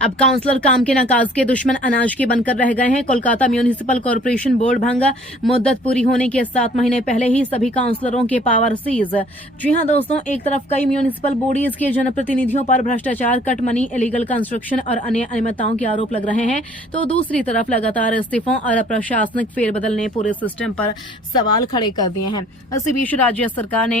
अब काउंसलर काम के नाकाज के दुश्मन अनाज के बनकर रह गए हैं। कोलकाता म्यूनिसिपल कॉर्पोरेशन बोर्ड भंग, मुद्दत पूरी होने के 7 महीने पहले ही सभी काउंसलरों के पावर सीज। जी हां दोस्तों, एक तरफ कई म्यूनिसिपल बॉडीज के जनप्रतिनिधियों पर भ्रष्टाचार, कट मनी, इलीगल कंस्ट्रक्शन और अन्य अनियमितताओं के आरोप लग रहे हैं, तो दूसरी तरफ लगातार इस्तीफों और प्रशासनिक फेरबदल ने पूरे सिस्टम पर सवाल खड़े कर दिए हैं। इसी बीच राज्य सरकार ने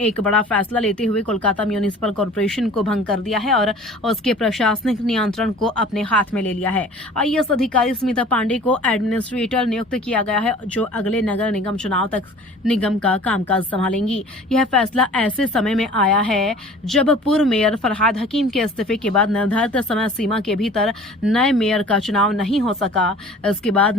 एक बड़ा फैसला लेते हुए कोलकाता म्यूनिसिपल कॉर्पोरेशन को भंग कर दिया है और उसके प्रशासनिक नियंत्रण को अपने हाथ में ले लिया है। आईएएस अधिकारी स्मिता पांडे को एडमिनिस्ट्रेटर नियुक्त किया गया है, जो अगले नगर निगम चुनाव तक निगम का कामकाज संभालेंगी। यह फैसला ऐसे समय में आया है जब पूर्व मेयर फरहाद हकीम के इस्तीफे के बाद निर्धारित समय सीमा के भीतर नए मेयर का चुनाव नहीं हो सका। इसके बाद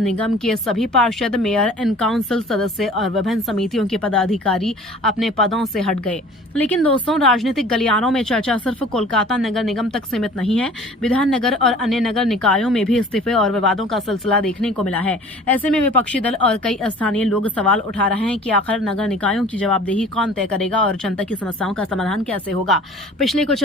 निगम के सभी पार्षद, मेयर, इन काउंसिल सदस्य और विभिन्न समितियों के पदाधिकारी अपने पदों से हट गए। लेकिन दोस्तों, राजनीतिक गलियारों में चर्चा सिर्फ कोलकाता नगर निगम तक सीमित नहीं है। विधान नगर और अन्य नगर निकायों में भी इस्तीफे और विवादों का सिलसिला देखने को मिला है। ऐसे में विपक्षी दल और कई स्थानीय लोग सवाल उठा रहे हैं कि आखिर नगर निकायों की जवाबदेही कौन तय करेगा और जनता की समस्याओं का समाधान कैसे होगा। पिछले कुछ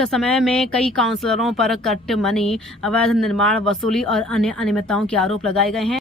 समय में कई काउंसलरों पर कट मनी, अवैध निर्माण, वसूली और अन्य अनियमितताओं के आरोप लगाए गए हैं।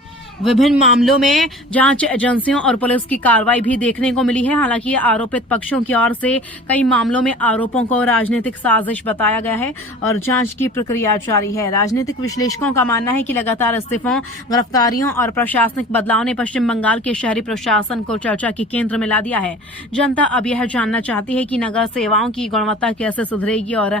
विभिन्न मामलों में जांच एजेंसियों और पुलिस की कार्रवाई भी देखने को मिली है। हालांकि आरोपित पक्षों की ओर से कई मामलों में आरोपों को राजनीतिक साजिश बताया गया है और जांच की प्रक्रिया जारी है। राजनीतिक विश्लेषकों का मानना है कि लगातार इस्तीफों, गिरफ्तारियों और प्रशासनिक बदलाव ने पश्चिम बंगाल के शहरी प्रशासन को चर्चा के केंद्र में ला दिया है। जनता अब यह जानना चाहती है कि नगर सेवाओं की गुणवत्ता कैसे सुधरेगी और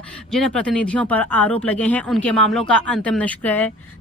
जिन प्रतिनिधियों पर आरोप लगे हैं उनके मामलों का अंतिम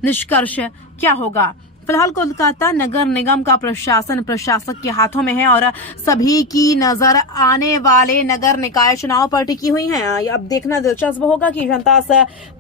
निष्कर्ष क्या होगा। फिलहाल कोलकाता नगर निगम का प्रशासन प्रशासक के हाथों में है और सभी की नजर आने वाले नगर निकाय चुनाव पर टिकी हुई है। अब देखना दिलचस्प होगा कि जनता इस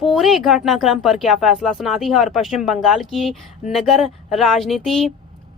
पूरे घटनाक्रम पर क्या फैसला सुनाती है और पश्चिम बंगाल की नगर राजनीति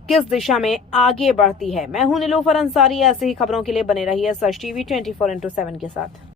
किस दिशा में आगे बढ़ती है। मैं हूं नीलोफर अंसारी। ऐसे ही खबरों के लिए बने रहिए सच टीवी 24x7 के साथ।